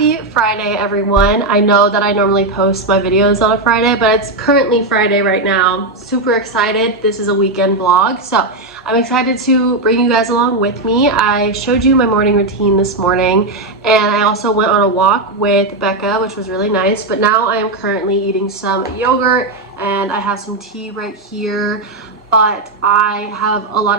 Happy Friday, everyone. I know that I normally post my videos on a Friday, but it's currently Friday right now. Super excited. This is a weekend vlog, so I'm excited to bring you guys along with me. I showed you my morning routine this morning, and I also went on a walk with Becca, which was really nice. But now I am currently eating some yogurt, and I have some tea right here. But I have a lot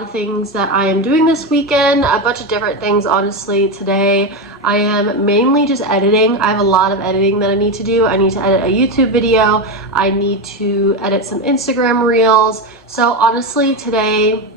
of things that I am doing this weekend, a bunch of different things. Honestly, today I am mainly just editing. I have a lot of editing that I need to do. I need to edit a YouTube video. I need to edit some Instagram reels. So honestly, today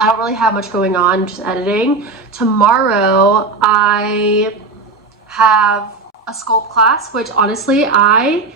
I don't really have much going on, just editing. Tomorrow I have a sculpt class, which honestly I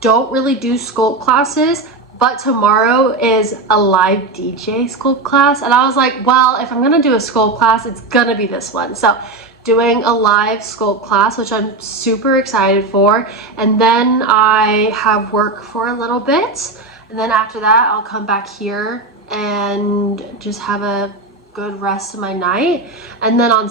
don't really do sculpt classes. But tomorrow is a live DJ sculpt class, and I was like, well, if I'm gonna do a sculpt class, it's gonna be this one. So doing a live sculpt class, which I'm super excited for. And then I have work for a little bit, and then after that I'll come back here and just have a good rest of my night. And then on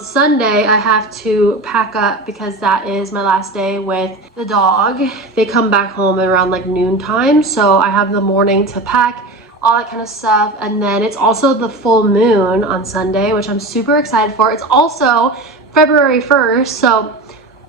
Sunday I have to pack up because that is my last day with the dog. They come back home around like noon time, so I have the morning to pack, all that kind of stuff. And then it's also the full moon on Sunday, which I'm super excited for. It's also February 1st, so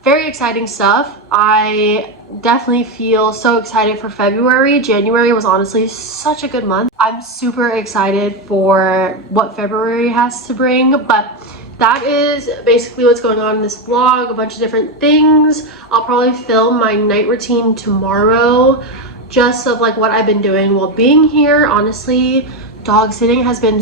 very exciting stuff. I definitely feel so excited for February. January was honestly such a good month. I'm super excited for what February has to bring, but that is basically what's going on in this vlog, a bunch of different things. I'll probably film my night routine tomorrow, just of like what I've been doing while being here. Honestly, dog sitting has been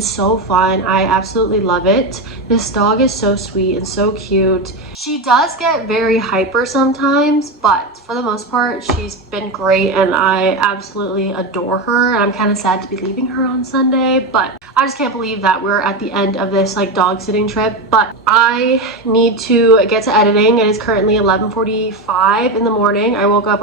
so fun. I absolutely love it. This dog is so sweet and so cute. She does get very hyper sometimes, but for the most part, she's been great and I absolutely adore her. And I'm kind of sad to be leaving her on Sunday, but I just can't believe that we're at the end of this like dog sitting trip. But I need to get to editing. It is currently 11:45 in the morning. I woke up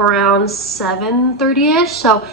around 7:30ish, so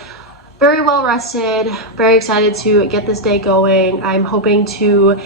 very well rested, very excited to get this day going. I'm hoping to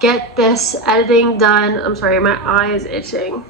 get this editing done. I'm sorry, my eye is itching.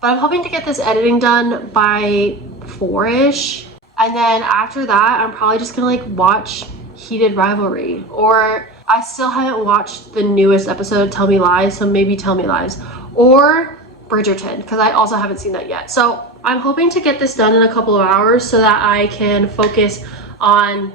But I'm hoping to get this editing done by 4-ish. And then after that, I'm probably just gonna like watch Heated Rivalry. Or I still haven't watched the newest episode of Tell Me Lies, so maybe Tell Me Lies. Or Bridgerton, because I also haven't seen that yet. So I'm hoping to get this done in a couple of hours so that I can focus on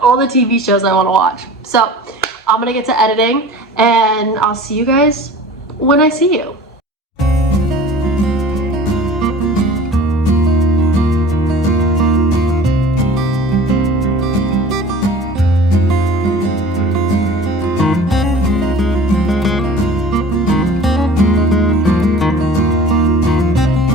all the TV shows I want to watch. So I'm gonna get to editing and I'll see you guys when I see you.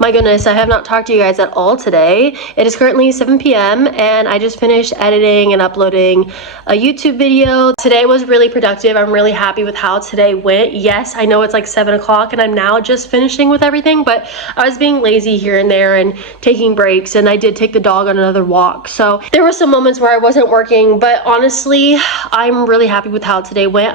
My goodness, I have not talked to you guys at all today. It is currently 7 p.m. and I just finished editing and uploading a YouTube video. Today was really productive. I'm really happy with how today went. Yes, I know it's like 7 o'clock and I'm now just finishing with everything, but I was being lazy here and there and taking breaks, and I did take the dog on another walk. So there were some moments where I wasn't working, but honestly, I'm really happy with how today went.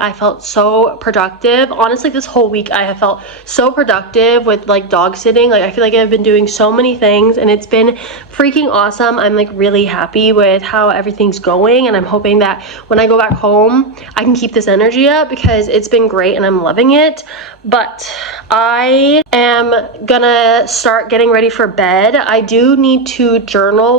I felt so productive. Honestly, this whole week I have felt so productive with like dog sitting. Like I feel like I've been doing so many things and it's been freaking awesome. I'm like really happy with how everything's going, and I'm hoping that when I go back home I can keep this energy up because it's been great and I'm loving it. But I am gonna start getting ready for bed. I do need to journal,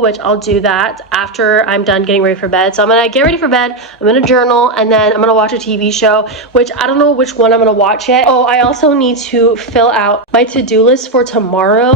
which I'll do that after I'm done getting ready for bed. So I'm gonna get ready for bed, I'm gonna journal, and then I'm gonna watch a TV show, which I don't know which one I'm gonna watch yet. Oh, I also need to fill out my to-do list for tomorrow.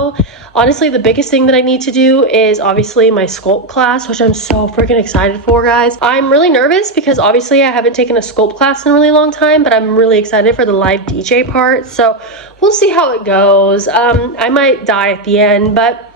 Honestly, the biggest thing that I need to do is obviously my sculpt class, which I'm so freaking excited for, guys. I'm really nervous because obviously I haven't taken a sculpt class in a really long time, but I'm really excited for the live DJ part. So we'll see how it goes. I might die at the end, but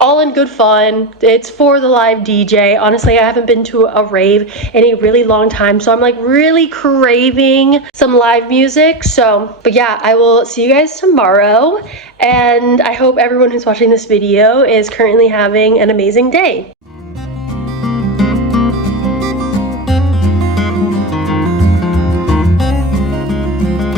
all in good fun. It's for the live DJ. Honestly, I haven't been to a rave in a really long time, so I'm like really craving some live music. So, but yeah, I will see you guys tomorrow, and I hope everyone who's watching this video is currently having an amazing day.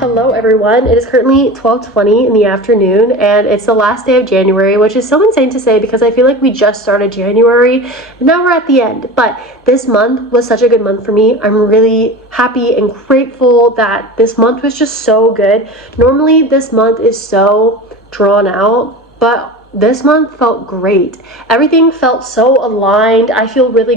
Hello everyone, it is currently 12:20 in the afternoon and it's the last day of January, which is so insane to say because I feel like we just started January and now we're at the end. But this month was such a good month for me. I'm really happy and grateful that this month was just so good. Normally this month is so drawn out, but this month felt great. Everything felt so aligned. I feel really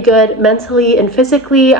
good mentally and physically.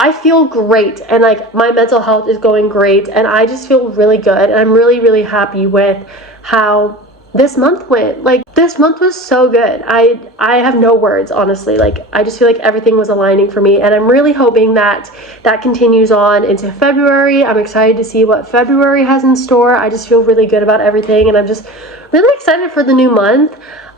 I feel great, and like my mental health is going great, and I just feel really good, and I'm really happy with how this month went. Like, this month was so good. I have no words, honestly. Like, I just feel like everything was aligning for me, and I'm really hoping that that continues on into February. I'm excited to see what February has in store. I just feel really good about everything, and I'm just really excited for the new month.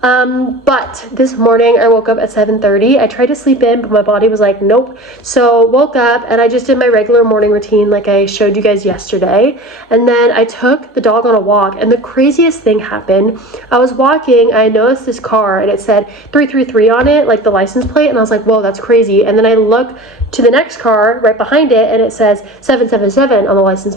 But this morning I woke up at 7:30. I tried to sleep in, but my body was like, nope. So woke up and I just did my regular morning routine like I showed you guys yesterday. And then I took the dog on a walk, and the craziest thing happened. I was walking, I noticed this car and it said 333 on it, like the license plate. And I was like, whoa, that's crazy. And then I look to the next car right behind it and it says 777 on the license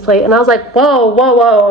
plate. And I was like, whoa,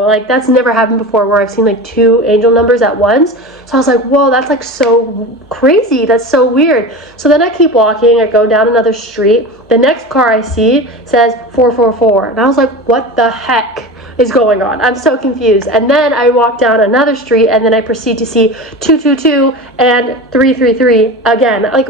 like that's never happened before where I've seen like two angel numbers at once. So I was like, whoa, that's like so crazy. That's so weird. So then I keep walking. I go down another street. The next car I see says 444. And I was like, what the heck is going on? I'm so confused. And then I walk down another street and then I proceed to see 222 and 333 again. Like,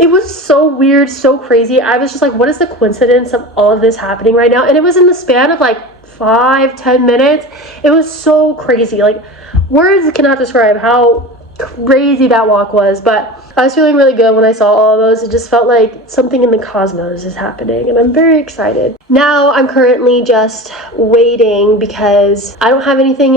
it was so weird, so crazy. I was just like, what is the coincidence of all of this happening right now? And it was in the span of like 5-10 minutes. It was so crazy. Like, words cannot describe how crazy that walk was, but I was feeling really good when I saw all of those. It just felt like something in the cosmos is happening, and I'm very excited. Now I'm currently just waiting because I don't have anything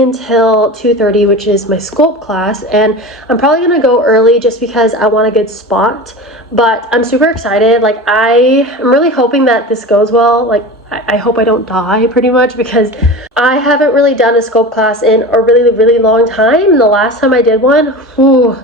until 2:30, which is my sculpt class, and I'm probably gonna go early just because I want a good spot. But I'm super excited. Like, I am really hoping that this goes well. Like, I hope I don't die, pretty much, because I haven't really done a sculpt class in a really long time. And the last time I did one, whew,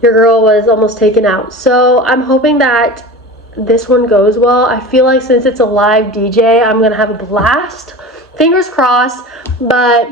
your girl was almost taken out. So I'm hoping that this one goes well. I feel like since it's a live DJ, I'm gonna have a blast. Fingers crossed, but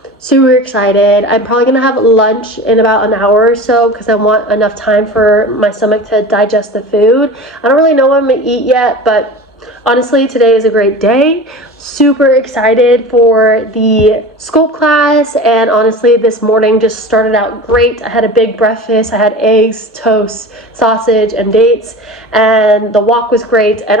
super excited. I'm probably gonna have lunch in about an hour or so because I want enough time for my stomach to digest the food. I don't really know what I'm gonna eat yet, but honestly, today is a great day. Super excited for the sculpt class, and honestly, this morning just started out great. I had a big breakfast. I had eggs, toast, sausage, and dates, and the walk was great. And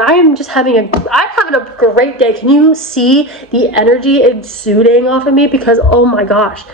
I'm having a great day. Can you see the energy exuding off of me? Because oh my gosh,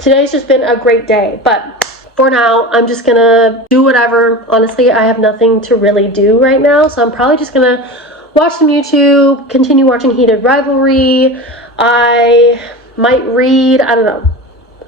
today's just been a great day. But for now, I'm just gonna do whatever. Honestly, I have nothing to really do right now, so I'm probably just gonna watch some YouTube, continue watching Heated Rivalry. I might read, I don't know.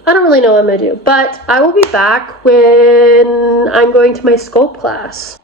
I don't really know what I'm gonna do, but I will be back when I'm going to my sculpt class.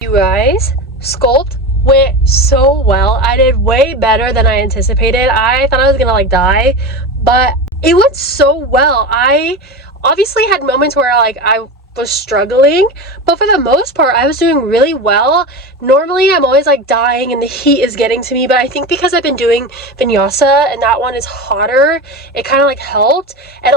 You guys, sculpt went so well. I did way better than I anticipated. I thought I was gonna like die, but it went so well. I obviously had moments where like I was struggling, but for the most part I was doing really well. Normally I'm always like dying and the heat is getting to me, but I think because I've been doing vinyasa and that one is hotter, it kind of like helped. And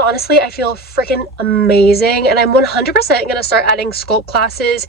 honestly, I feel freaking amazing, and I'm 100% gonna start adding sculpt classes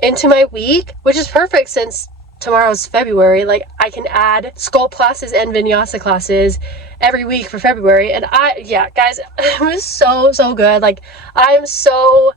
into my week, which is perfect since tomorrow's February. Like, I can add sculpt classes and vinyasa classes every week for February. And yeah guys, it was so good. Like, I'm so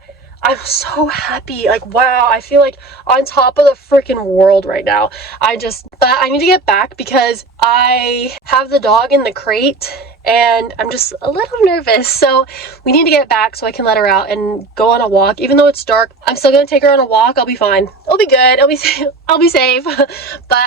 happy. Like, wow, I feel like on top of the freaking world right now. But I need to get back because I have the dog in the crate and I'm just a little nervous. So we need to get back so I can let her out and go on a walk. Even though it's dark, I'm still gonna take her on a walk. I'll be fine. It'll be good. I'll be safe. But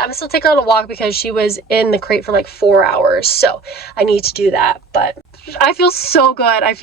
I'm still take her on a walk because she was in the crate for like 4 hours. So I need to do that. But I feel so good. I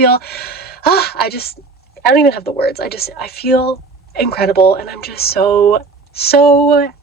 don't even have the words. I feel incredible, and I'm just so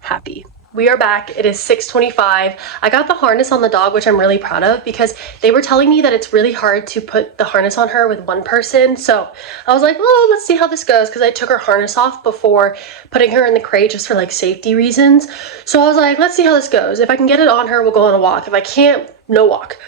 happy. We are back. It is 6:25. I got the harness on the dog, which I'm really proud of because they were telling me that it's really hard to put the harness on her with one person. So I was like, oh, let's see how this goes, because I took her harness off before putting her in the crate just for like safety reasons. So I was like, let's see how this goes. If I can get it on her, we'll go on a walk. If I can't, no walk.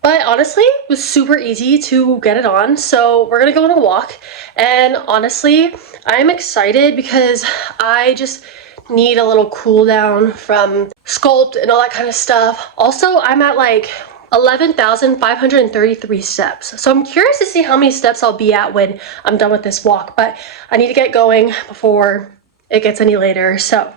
But honestly, it was super easy to get it on. So we're gonna go on a walk. And honestly, I'm excited because I just need a little cool down from Sculpt and all that kind of stuff. Also, I'm at like 11,533 steps. So I'm curious to see how many steps I'll be at when I'm done with this walk, but I need to get going before it gets any later. So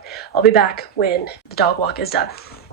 I'll be back when the dog walk is done.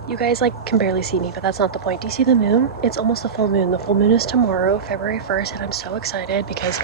You guys like can barely see me, but that's not the point. Do you see the moon? It's almost the full moon. The full moon is tomorrow, February 1st, and I'm so excited because,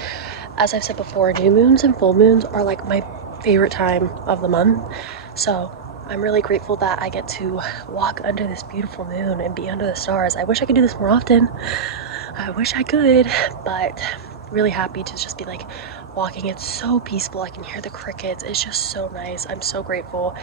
as I've said before, new moons and full moons are like my favorite time of the month. So I'm really grateful that I get to walk under this beautiful moon and be under the stars. I wish I could do this more often. I wish I could, but really happy to just be like walking. It's so peaceful. I can hear the crickets. It's just so nice. I'm so grateful.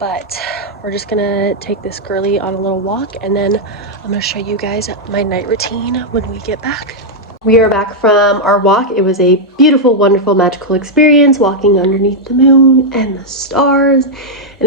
But we're just gonna take this girly on a little walk, and then I'm gonna show you guys my night routine when we get back. We are back from our walk. It was a beautiful, wonderful, magical experience walking underneath the moon and the stars, and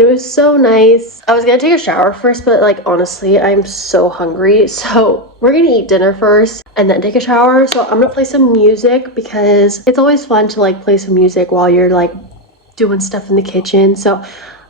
it was so nice. I was gonna take a shower first, but like honestly, I'm so hungry, so we're gonna eat dinner first and then take a shower. So I'm gonna play some music because it's always fun to like play some music while you're like doing stuff in the kitchen. So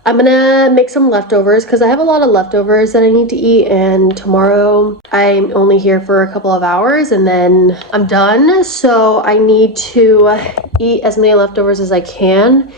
I'm gonna make some leftovers because I have a lot of leftovers that I need to eat, and tomorrow I'm only here for a couple of hours and then I'm done. So I need to eat as many leftovers as I can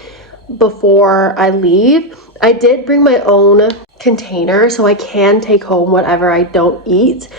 before I leave. I did bring my own container so I can take home whatever I don't eat,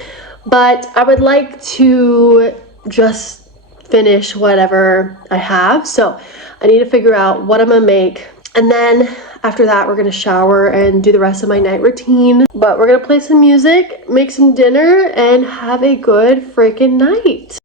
but I would like to just finish whatever I have. So I need to figure out what I'm gonna make, and then after that, we're gonna shower and do the rest of my night routine. But we're gonna play some music, make some dinner, and have a good freaking night.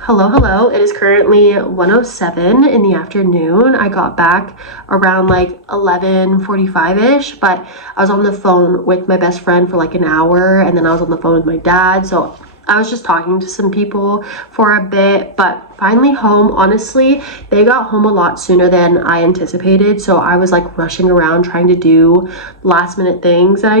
Hello. It is currently 1:07 in the afternoon. I got back around like 11:45-ish, but I was on the phone with my best friend for like an hour, and then I was on the phone with my dad. So I was just talking to some people for a bit, but finally home. Honestly, they got home a lot sooner than I anticipated, so I was like rushing around trying to do last minute things that I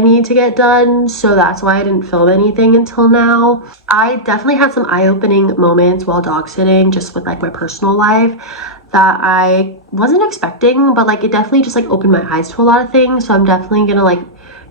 need to get done, so that's why I didn't film anything until now. I definitely had some eye-opening moments while dog sitting, just with like my personal life, that I wasn't expecting, but like it definitely just like opened my eyes to a lot of things. So I'm definitely gonna like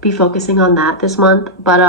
be focusing on that this month. But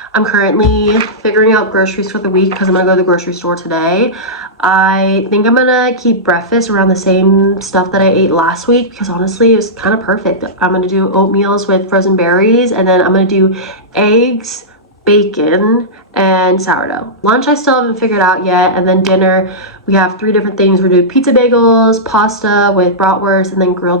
I'm I'm currently figuring out groceries for the week because I'm gonna go to the grocery store today. I think I'm gonna keep breakfast around the same stuff that I ate last week because honestly it was kind of perfect. I'm gonna do oatmeals with frozen berries, and then I'm gonna do eggs, bacon, and sourdough. Lunch I still haven't figured out yet, and then dinner we have 3 different things. We're doing pizza bagels, pasta with bratwurst, and then grilled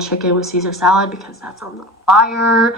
chicken with Caesar salad because that's on the fire.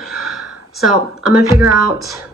So I'm gonna figure out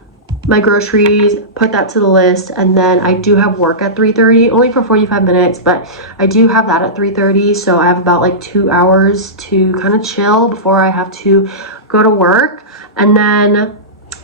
my groceries, put that to the list, and then I do have work at 3:30, only for 45 minutes, but I do have that at 3:30, so I have about like 2 hours to kind of chill before I have to go to work. And then,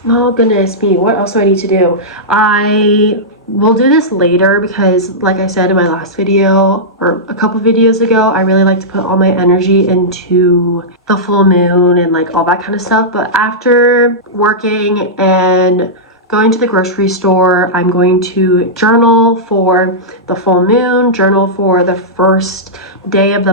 oh goodness me, what else do I need to do? I will do this later because like I said in my last video or a couple videos ago, I really like to put all my energy into the full moon and like all that kind of stuff. But after working and going to the grocery store, I'm going to journal for the full moon, journal for the first day of the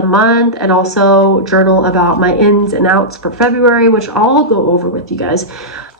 month, and also journal about my ins and outs for February, which I'll go over with you guys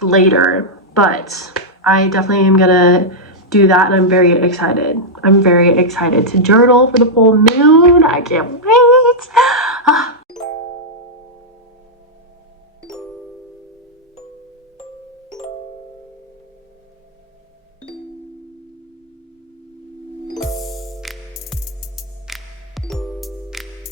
later. But I definitely am gonna do that, and I'm very excited. I'm very excited to journal for the full moon. I can't wait.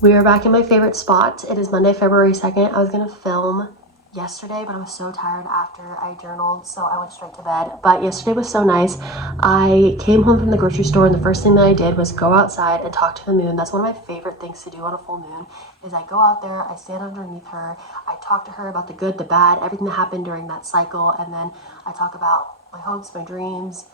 We are back in my favorite spot. It is Monday, February 2nd. I was gonna film yesterday, but I was so tired after I journaled, so I went straight to bed. But yesterday was so nice. I came home from the grocery store, and the first thing that I did was go outside and talk to the moon. That's one of my favorite things to do on a full moon, is I go out there, I stand underneath her, I talk to her about the good, the bad, everything that happened during that cycle, and then I talk about my hopes, my dreams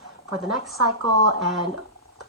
for the next cycle, and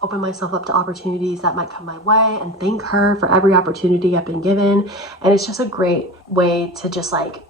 open myself up to opportunities that might come my way, and thank her for every opportunity I've been given. And it's just a great way to just like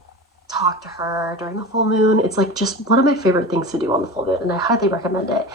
talk to her during the full moon. It's like just one of my favorite things to do on the full moon, and I highly recommend it.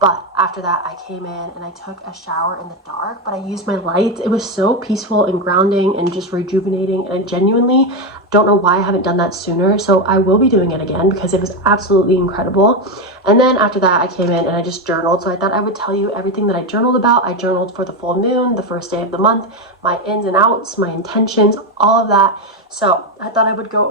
But after that, I came in and I took a shower in the dark, but I used my lights. It was so peaceful and grounding and just rejuvenating, and I genuinely don't know why I haven't done that sooner. So I will be doing it again because it was absolutely incredible. And then after that, I came in and I just journaled. So I thought I would tell you everything that I journaled about. I journaled for the full moon, the first day of the month, my ins and outs, my intentions, all of that. So I thought I would go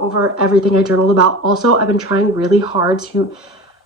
over everything I journaled about. Also, I've been trying really hard to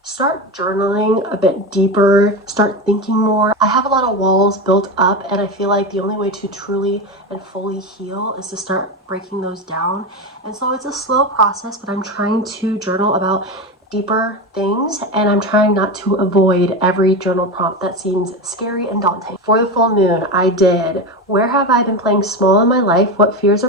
start journaling a bit deeper, start thinking more. I have a lot of walls built up, and I feel like the only way to truly and fully heal is to start breaking those down. And so it's a slow process, but I'm trying to journal about deeper things, and I'm trying not to avoid every journal prompt that seems scary and daunting. For the full moon, I did, where have I been playing small in my life? What fears or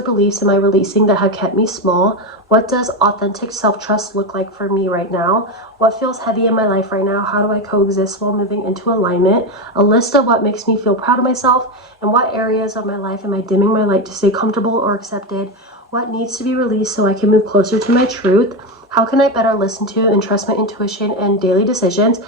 beliefs am I releasing that have kept me small? What does authentic self-trust look like for me right now? What feels heavy in my life right now? How do I coexist while moving into alignment? A list of what makes me feel proud of myself, and what areas of my life am I dimming my light to stay comfortable or accepted? What needs to be released so I can move closer to my truth? How can I better listen to and trust my intuition and daily decisions?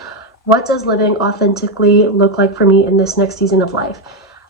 What does living authentically look like for me in this next season of life?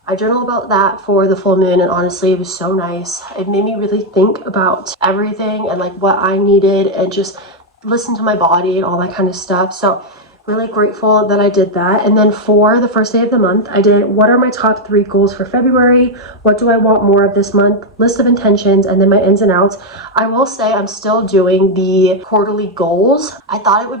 I journal about that for the full moon, and honestly, it was so nice. It made me really think about everything and like what I needed, and just listen to my body and all that kind of stuff. So really grateful that I did that. And then for the first day of the month, I did what are my top 3 goals for February? What do I want more of this month? List of intentions, and then my ins and outs. I will say I'm still doing the quarterly goals. I thought it would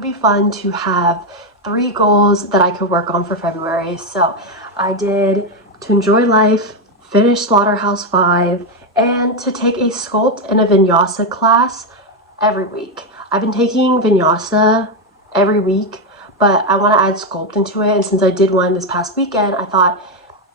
be fun to have 3 goals that I could work on for February. So I did to enjoy life, finish Slaughterhouse 5, and to take a sculpt and a vinyasa class every week. I've been taking vinyasa every week, but I want to add sculpt into it. And since I did one this past weekend, I thought,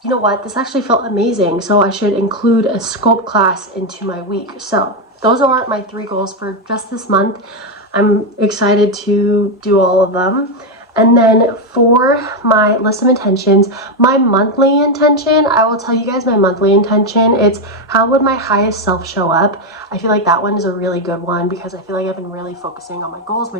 you know what, this actually felt amazing, so I should include a sculpt class into my week. So those are my 3 goals for just this month. I'm excited to do all of them. And then for my list of intentions, my monthly intention, I will tell you guys my monthly intention. It's how would my highest self show up? I feel like that one is a really good one because I feel like I've been really focusing on my goals, my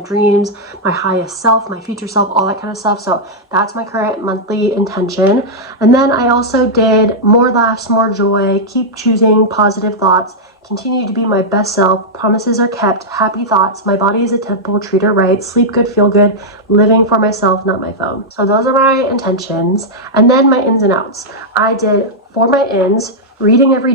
dreams, my highest self, my future self, all that kind of stuff. So that's my current monthly intention. And then I also did more laughs, more joy, keep choosing positive thoughts, continue to be my best self, promises are kept, happy thoughts, my body is a temple, treat her right, sleep good, feel good, living for myself, not my phone. So those are my intentions. And then my ins and outs. I did for my ins, reading every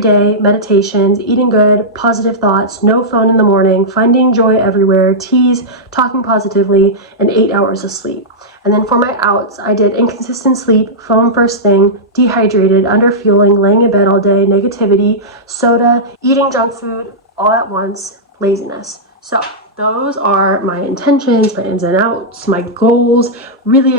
day, meditations, eating good, positive thoughts, no phone in the morning, finding joy everywhere, teas, talking positively, and 8 hours of sleep. And then for my outs, I did inconsistent sleep, phone first thing, dehydrated, underfueling, laying in bed all day, negativity, soda, eating junk food all at once, laziness. So those are my intentions, my ins and outs, my goals. Really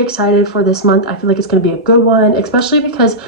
excited for this month. I feel like it's going to be a good one, especially because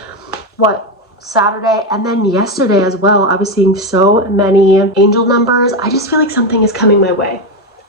Saturday and then yesterday as well, I was seeing so many angel numbers. I just feel like something is coming my way.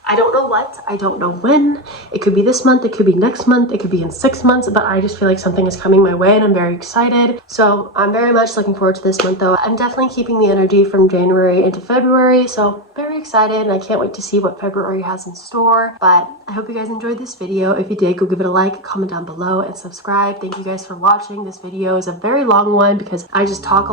I don't know what, I don't know when. It could be this month, it could be next month, it could be in 6 months, but I just feel like something is coming my way and I'm very excited. So I'm very much looking forward to this month though. I'm definitely keeping the energy from January into February, so very excited and I can't wait to see what February has in store. But I hope you guys enjoyed this video. If you did, go give it a like, comment down below, and subscribe. Thank you guys for watching. This video is a very long one because I just talk a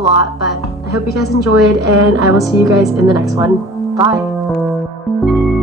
lot, but I hope you guys enjoyed and I will see you guys in the next one. Bye.